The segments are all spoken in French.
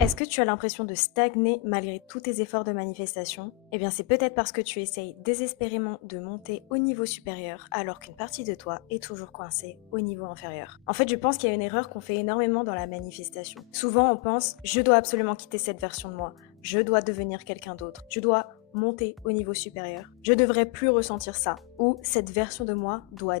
Est-ce que tu as l'impression de stagner malgré tous tes efforts de manifestation? Eh bien, c'est peut-être parce que tu essayes désespérément de monter au niveau supérieur alors qu'une partie de toi est toujours coincée au niveau inférieur. En fait, je pense qu'il y a une erreur qu'on fait énormément dans la manifestation. Souvent, on pense, je dois absolument quitter cette version de moi, je dois devenir quelqu'un d'autre, je dois monter au niveau supérieur, je devrais plus ressentir ça, ou cette version de moi doit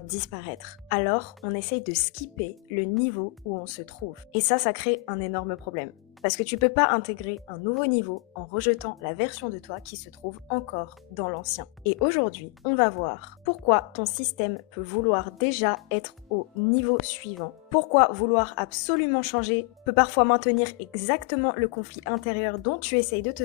disparaître. Alors, on essaye de skipper le niveau où on se trouve. Et ça crée un énorme problème. Parce que tu peux pas intégrer un nouveau niveau en rejetant la version de toi qui se trouve encore dans l'ancien. Et aujourd'hui, on va voir pourquoi ton système peut vouloir déjà être au niveau suivant. Pourquoi vouloir absolument changer peut parfois maintenir exactement le conflit intérieur dont tu essayes de te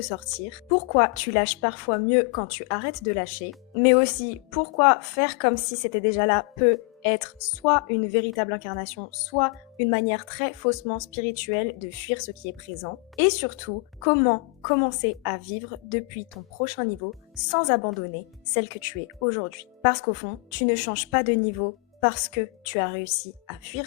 sortir. Pourquoi tu lâches parfois mieux quand tu arrêtes de lâcher. Mais aussi pourquoi faire comme si c'était déjà là peut être soit une véritable incarnation, soit une manière très faussement spirituelle de fuir ce qui est présent. Et surtout, comment commencer à vivre depuis ton prochain niveau sans abandonner celle que tu es aujourd'hui. Parce qu'au fond, tu ne changes pas de niveau parce que tu as réussi à fuir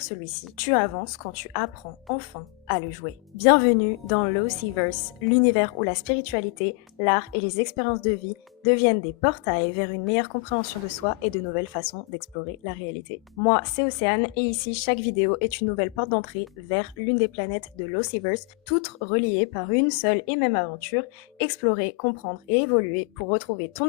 celui-ci. Tu avances quand tu apprends enfin à le jouer. Bienvenue dans l'Ocyverse, l'univers où la spiritualité, l'art et les expériences de vie deviennent des portails vers une meilleure compréhension de soi et de nouvelles façons d'explorer la réalité. Moi, c'est Océane et ici, chaque vidéo est une nouvelle porte d'entrée vers l'une des planètes de l'Ocyverse, toutes reliées par une seule et même aventure, explorer, comprendre et évoluer pour retrouver ton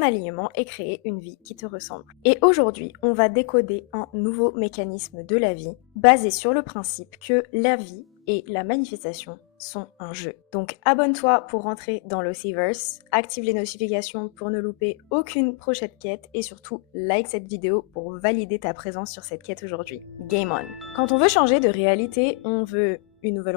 alignement et créer une vie qui te ressemble. Et aujourd'hui, on va décoder un nouveau mécanisme de la vie basé sur le principe que la vie et la manifestation sont un jeu. Donc abonne-toi pour rentrer dans l'Ocyverse, active les notifications pour ne louper aucune prochaine quête et surtout like cette vidéo pour valider ta présence sur cette quête aujourd'hui. Game on! Quand on veut changer de réalité, on veut une nouvelle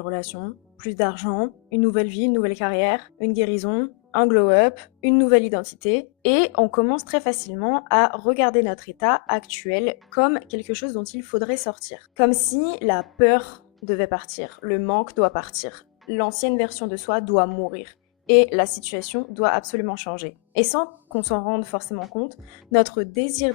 relation, plus d'argent, une nouvelle vie, une nouvelle carrière, une guérison, un glow-up, une nouvelle identité, et on commence très facilement à regarder notre état actuel comme quelque chose dont il faudrait sortir. Comme si la peur devait partir, le manque doit partir, l'ancienne version de soi doit mourir, et la situation doit absolument changer. Et sans qu'on s'en rende forcément compte, notre désir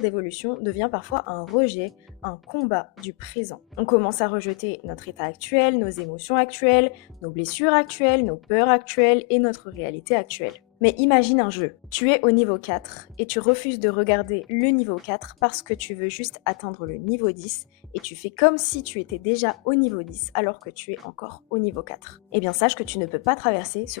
d'évolution devient parfois un rejet, un combat du présent. On commence à rejeter notre état actuel, nos émotions actuelles, nos blessures actuelles, nos peurs actuelles et notre réalité actuelle. Mais imagine un jeu. Tu es au niveau 4 et tu refuses de regarder le niveau 4 parce que tu veux juste atteindre le niveau 10 et tu fais comme si tu étais déjà au niveau 10 alors que tu es encore au niveau 4. Eh bien sache que tu ne peux pas traverser ce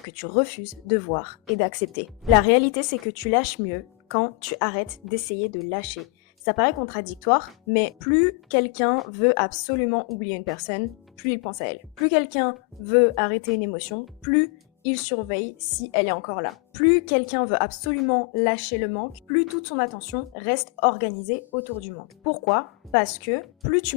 que tu refuses de voir et d'accepter. La réalité c'est que tu lâches mieux quand tu arrêtes d'essayer de lâcher. Ça paraît contradictoire, mais plus quelqu'un veut absolument oublier une personne, plus il pense à elle. Plus quelqu'un veut arrêter une émotion, plus il surveille si elle est encore là. Plus quelqu'un veut absolument lâcher le manque, plus toute son attention reste organisée autour du manque. Pourquoi? Parce que plus tu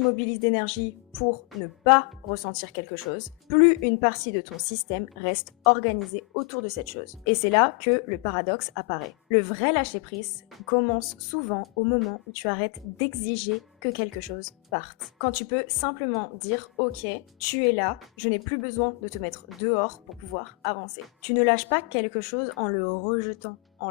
mobilises d'énergie pour ne pas ressentir quelque chose, plus une partie de ton système reste organisée autour de cette chose. Et c'est là que le paradoxe apparaît. Le vrai lâcher-prise commence souvent au moment où tu arrêtes d'exiger que quelque chose parte. Quand tu peux simplement dire « Ok, tu es là, je n'ai plus besoin de te mettre dehors pour pouvoir avancer ». Tu ne lâches pas quelque chose en le rejetant, en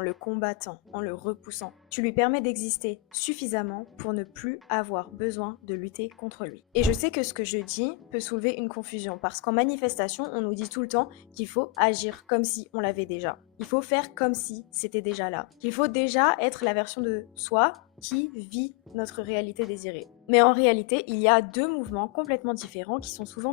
le combattant, en le repoussant. Tu lui permets d'exister suffisamment pour ne plus avoir besoin de lutter contre lui. Et je sais que ce que je dis peut soulever une confusion parce qu'en manifestation, on nous dit tout le temps qu'il faut agir comme si on l'avait déjà. Il faut faire comme si c'était déjà là. Qu'il faut déjà être la version de soi qui vit notre réalité désirée. Mais en réalité, il y a deux mouvements complètement différents qui sont souvent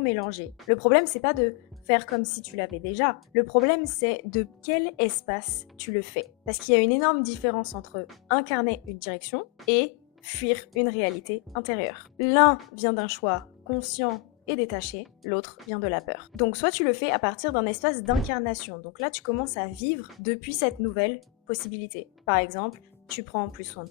mélangés. Le problème, c'est pas de faire comme si tu l'avais déjà. Le problème, c'est de quel espace tu le fais. Parce qu'il y a une énorme différence entre incarner une direction et fuir une réalité intérieure. L'un vient d'un choix conscient et détaché, l'autre vient de la peur. Donc soit tu le fais à partir d'un espace d'incarnation. Donc là, tu commences à vivre depuis cette nouvelle possibilité. Par exemple, tu prends plus soin de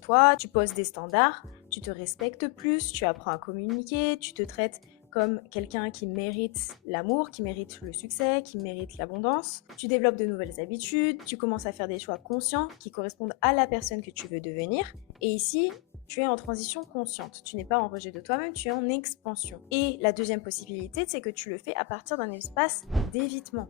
toi, tu poses des standards, tu te respectes plus, tu apprends à communiquer, tu te traites comme quelqu'un qui mérite l'amour, qui mérite le succès, qui mérite l'abondance. Tu développes de nouvelles habitudes, tu commences à faire des choix conscients qui correspondent à la personne que tu veux devenir. Et ici, Tu es en transition consciente. Tu n'es pas en rejet de toi-même, tu es en expansion. Et la deuxième possibilité, c'est que tu le fais à partir d'un espace d'évitement.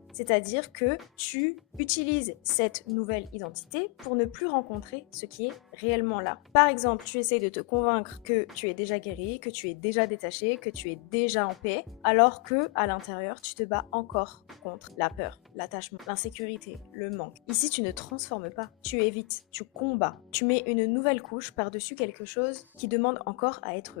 C'est-à-dire que tu utilises cette nouvelle identité pour ne plus rencontrer ce qui est réellement là. Par exemple, tu essayes de te convaincre que tu es déjà guéri, que tu es déjà détaché, que tu es déjà en paix, alors que à l'intérieur, tu te bats encore contre la peur, l'attachement, l'insécurité, le manque. Ici, tu ne transformes pas, tu évites, tu combats, tu mets une nouvelle couche par-dessus quelque chose qui demande encore à être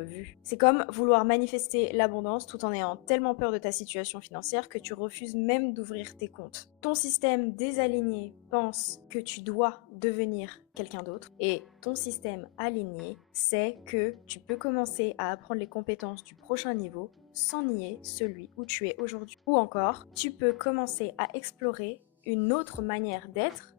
vu. C'est comme vouloir manifester l'abondance tout en ayant tellement peur de ta situation financière que tu refuses même d'ouvrir tes comptes. Ton système désaligné pense que tu dois devenir quelqu'un d'autre et ton système aligné sait que tu peux commencer à apprendre les compétences du prochain niveau sans nier celui où tu es aujourd'hui. Ou encore, tu peux commencer à explorer une autre manière d'être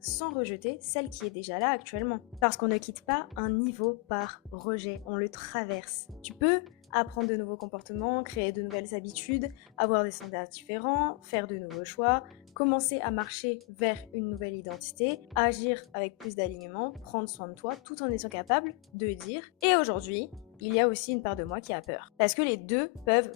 sans rejeter celle qui est déjà là actuellement. Parce qu'on ne quitte pas un niveau par rejet, on le traverse. Tu peux apprendre de nouveaux comportements, créer de nouvelles habitudes, avoir des standards différents, faire de nouveaux choix, commencer à marcher vers une nouvelle identité, agir avec plus d'alignement, prendre soin de toi tout en étant capable de dire « et aujourd'hui, il y a aussi une part de moi qui a peur. » Parce que les deux peuvent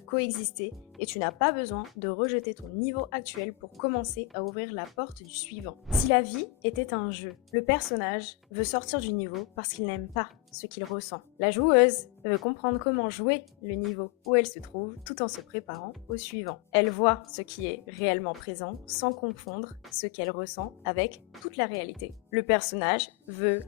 coexister et tu n'as pas besoin de rejeter ton niveau actuel pour commencer à ouvrir la porte du suivant. Si la vie était un jeu, le personnage veut sortir du niveau parce qu'il n'aime pas ce qu'il ressent. La joueuse veut comprendre comment jouer le niveau où elle se trouve tout en se préparant au suivant. Elle voit ce qui est réellement présent sans confondre ce qu'elle ressent avec toute la réalité. Le personnage veut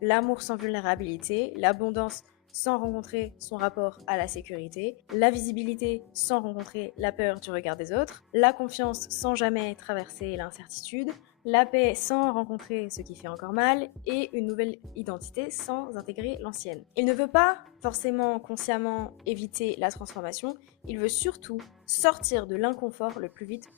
l'amour sans vulnérabilité, l'abondance sans rencontrer son rapport à la sécurité, la visibilité sans rencontrer la peur du regard des autres, la confiance sans jamais traverser l'incertitude, la paix sans rencontrer ce qui fait encore mal et une nouvelle identité sans intégrer l'ancienne. Il ne veut pas forcément consciemment éviter la transformation, il veut surtout sortir de l'inconfort le plus vite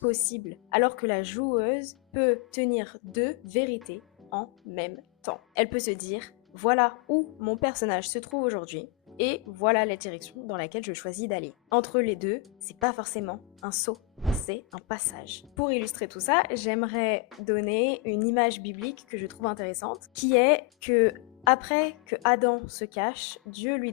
possible, alors que la joueuse peut tenir deux vérités en même temps. Elle peut se dire voilà où mon personnage se trouve aujourd'hui et voilà la direction dans laquelle je choisis d'aller. Entre les deux, c'est pas forcément un saut, c'est un passage. Pour illustrer tout ça, j'aimerais donner une image biblique que je trouve intéressante, qui est que après que Adam se cache, Dieu lui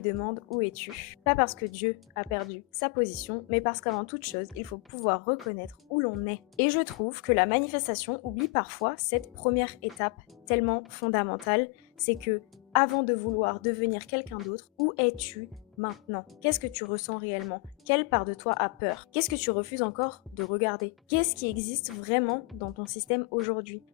demande où es-tu? Pas parce que Dieu a perdu sa position, mais parce qu'avant toute chose, il faut pouvoir reconnaître où l'on est. Et je trouve que la manifestation oublie parfois cette première étape tellement fondamentale, c'est que avant de vouloir devenir quelqu'un d'autre, où es-tu maintenant? Qu'est-ce que tu ressens réellement? Quelle part de toi a peur? Qu'est-ce que tu refuses encore de regarder? Qu'est-ce qui existe vraiment dans ton système aujourd'hui?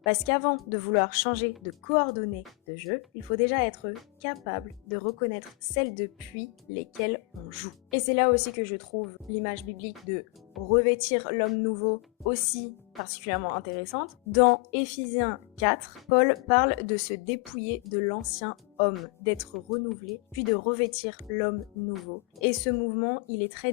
Parce qu'avant de vouloir changer de coordonnées de jeu, il faut déjà être capable de reconnaître celles depuis lesquelles on joue. Et c'est là aussi que je trouve l'image biblique de revêtir l'homme nouveau aussi particulièrement intéressante. Dans Éphésiens 4, Paul parle de se dépouiller de l'ancien homme, d'être renouvelé, puis de revêtir l'homme nouveau. Et ce mouvement, il est très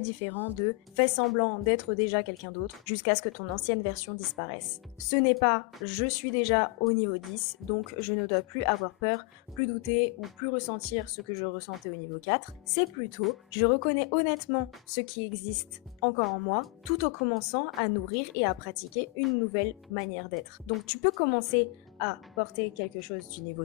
différent de fais semblant d'être déjà quelqu'un d'autre jusqu'à ce que ton ancienne version disparaisse. Ce n'est pas je suis déjà au niveau 10, donc je ne dois plus avoir peur, plus douter ou plus ressentir ce que je ressentais au niveau 4. C'est plutôt je reconnais honnêtement ce qui existe encore en moi, tout en commençant à nourrir et à pratiquer une nouvelle manière d'être. Donc tu peux commencer à porter quelque chose du niveau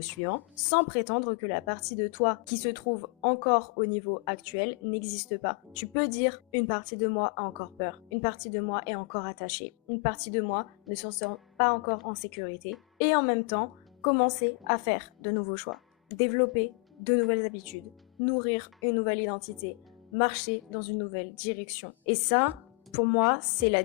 suivant sans prétendre que la partie de toi qui se trouve encore au niveau actuel n'existe pas. Tu peux dire une partie de moi a encore peur, une partie de moi est encore attachée, une partie de moi ne se sent pas encore en sécurité et en même temps commencer à faire de nouveaux choix, développer de nouvelles habitudes, nourrir une nouvelle identité, marcher dans une nouvelle direction. Et ça, pour moi, c'est la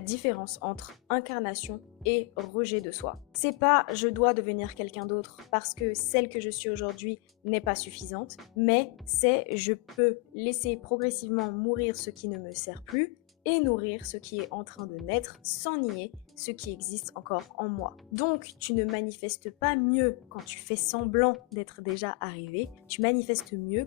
différence entre incarnation et rejet de soi. C'est pas je dois devenir quelqu'un d'autre parce que celle que je suis aujourd'hui n'est pas suffisante, mais c'est je peux laisser progressivement mourir ce qui ne me sert plus et nourrir ce qui est en train de naître sans nier ce qui existe encore en moi. Donc, tu ne manifestes pas mieux quand tu fais semblant d'être déjà arrivé, tu manifestes mieux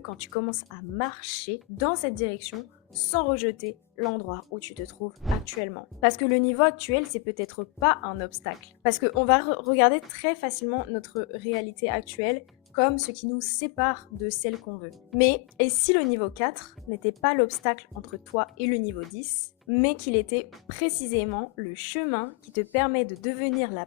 quand tu commences à marcher dans cette direction sans rejeter l'endroit où tu te trouves actuellement. Parce que le niveau actuel, c'est peut-être pas un obstacle. Parce qu'on va regarder très facilement notre réalité actuelle comme ce qui nous sépare de celle qu'on veut. Mais, et si le niveau 4 n'était pas l'obstacle entre toi et le niveau 10, mais qu'il était précisément le chemin qui te permet de devenir la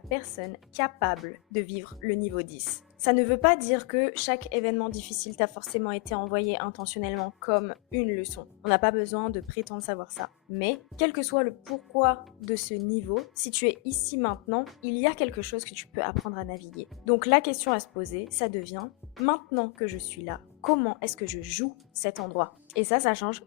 personne capable de vivre le niveau 10. Ça ne veut pas dire que chaque événement difficile t'a forcément été envoyé intentionnellement comme une leçon. On n'a pas besoin de prétendre savoir ça. Mais, quel que soit le pourquoi de ce niveau, si tu es ici maintenant, il y a quelque chose que tu peux apprendre à naviguer. Donc la question à se poser, ça devient, maintenant que je suis là, comment est-ce que je joue cet endroit? Et ça change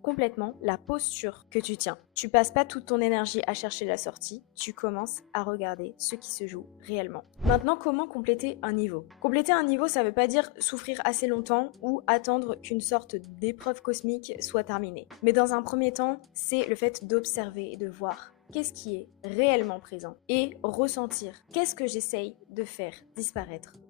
complètement la posture que tu tiens. Tu passes pas toute ton énergie à chercher la sortie, tu commences à regarder ce qui se joue réellement. Maintenant, comment compléter un niveau? Compléter un niveau, ça veut pas dire souffrir assez longtemps ou attendre qu'une sorte d'épreuve cosmique soit terminée. Mais dans un premier temps, c'est le fait d'observer et de voir qu'est-ce qui est réellement présent et ressentir qu'est-ce que j'essaye de faire disparaître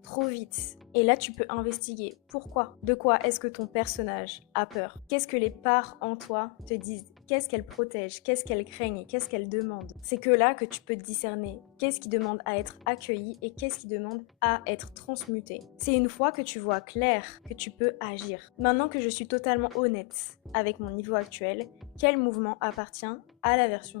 trop vite. Et là, tu peux investiguer pourquoi, de quoi est-ce que ton personnage a peur, qu'est-ce que les parts en toi te disent, qu'est-ce qu'elles protègent, qu'est-ce qu'elles craignent, qu'est-ce qu'elles demandent. C'est que là que tu peux discerner qu'est-ce qui demande à être accueilli et qu'est-ce qui demande à être transmuté. C'est une fois que tu vois clair que tu peux agir. Maintenant que je suis totalement honnête avec mon niveau actuel, quel mouvement appartient à la version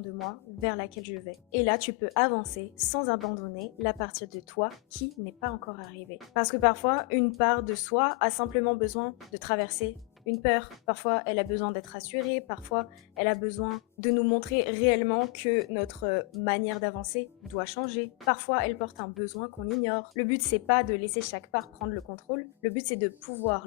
de moi vers laquelle je vais. Et là, tu peux avancer sans abandonner la partie de toi qui n'est pas encore arrivée. Parce que parfois, une part de soi a simplement besoin de traverser une peur. Parfois, elle a besoin d'être rassurée. Parfois, elle a besoin de nous montrer réellement que notre manière d'avancer doit changer. Parfois, elle porte un besoin qu'on ignore. Le but, c'est pas de laisser chaque part prendre le contrôle. Le but, c'est de pouvoir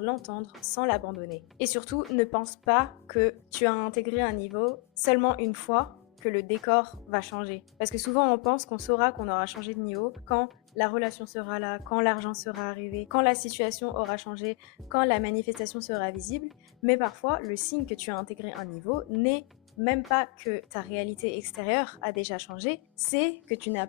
l'entendre sans l'abandonner. Et surtout, ne pense pas que tu as intégré un niveau seulement une fois que le décor va changer. Parce que souvent, on pense qu'on saura qu'on aura changé de niveau quand la relation sera là, quand l'argent sera arrivé, quand la situation aura changé, quand la manifestation sera visible. Mais parfois, le signe que tu as intégré un niveau n'est même pas que ta réalité extérieure a déjà changé, c'est que tu n'as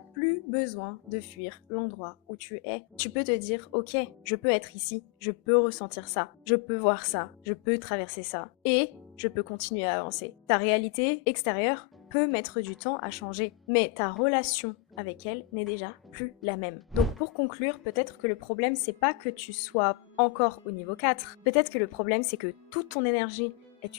plus besoin de fuir l'endroit où tu es. Tu peux te dire, ok, je peux être ici, je peux ressentir ça, je peux voir ça, je peux traverser ça, et je peux continuer à avancer. Ta réalité extérieure peut mettre du temps à changer, mais ta relation avec elle n'est déjà plus la même. Donc pour conclure, peut-être que le problème c'est pas que tu sois encore au niveau 4, peut-être que le problème c'est que toute ton énergie est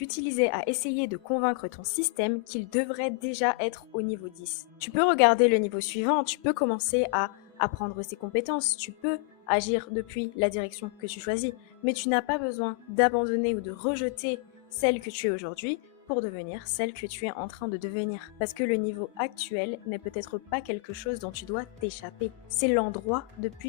utilisée à essayer de convaincre ton système qu'il devrait déjà être au niveau 10. Tu peux regarder le niveau suivant, tu peux commencer à apprendre ses compétences, tu peux agir depuis la direction que tu choisis, mais tu n'as pas besoin d'abandonner ou de rejeter celle que tu es aujourd'hui pour devenir celle que tu es en train de devenir. Parce que le niveau actuel n'est peut-être pas quelque chose dont tu dois t'échapper. C'est l'endroit depuis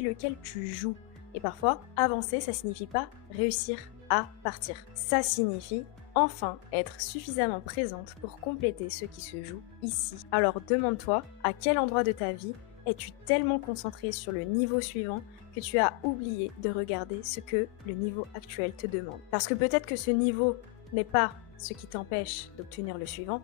lequel tu joues. Et parfois, avancer, ça signifie pas réussir à partir. Ça signifie enfin être suffisamment présente pour compléter ce qui se joue ici. Alors demande-toi à quel endroit de ta vie es-tu tellement concentré sur le niveau suivant que tu as oublié de regarder ce que le niveau actuel te demande. Parce que peut-être que ce niveau n'est pas ce qui t'empêche d'obtenir le suivant,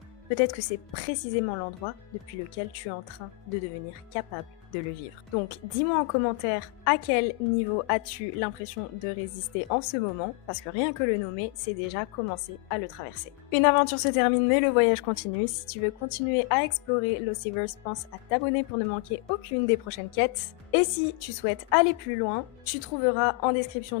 peut-être que c'est précisément l'endroit depuis lequel tu es en train de devenir capable de le vivre. Donc dis-moi en commentaire à quel niveau as-tu l'impression de résister en ce moment, parce que rien que le nommer, c'est déjà commencer à le traverser. Une aventure se termine, mais le voyage continue. Si tu veux continuer à explorer l'Ossiverse, pense à t'abonner pour ne manquer aucune des prochaines quêtes. Et si tu souhaites aller plus loin, tu trouveras en description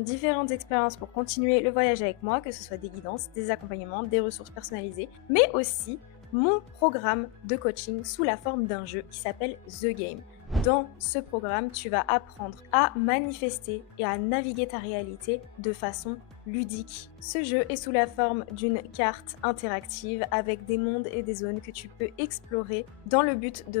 différentes expériences pour continuer le voyage avec moi, que ce soit des guidances, des accompagnements, des ressources personnalisées, mais aussi mon programme de coaching sous la forme d'un jeu qui s'appelle The Game. Dans ce programme, tu vas apprendre à manifester et à naviguer ta réalité de façon ludique. Ce jeu est sous la forme d'une carte interactive avec des mondes et des zones que tu peux explorer dans le but de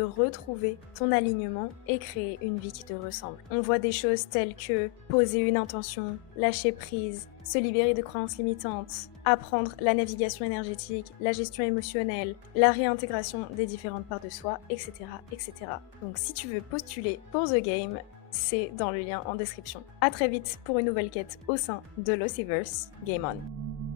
retrouver ton alignement et créer une vie qui te ressemble. On voit des choses telles que poser une intention, lâcher prise, se libérer de croyances limitantes, apprendre la navigation énergétique, la gestion émotionnelle, la réintégration des différentes parts de soi, etc., etc. Donc si tu veux postuler pour The Game, c'est dans le lien en description. À très vite pour une nouvelle quête au sein de l'Ossiverse. Game on!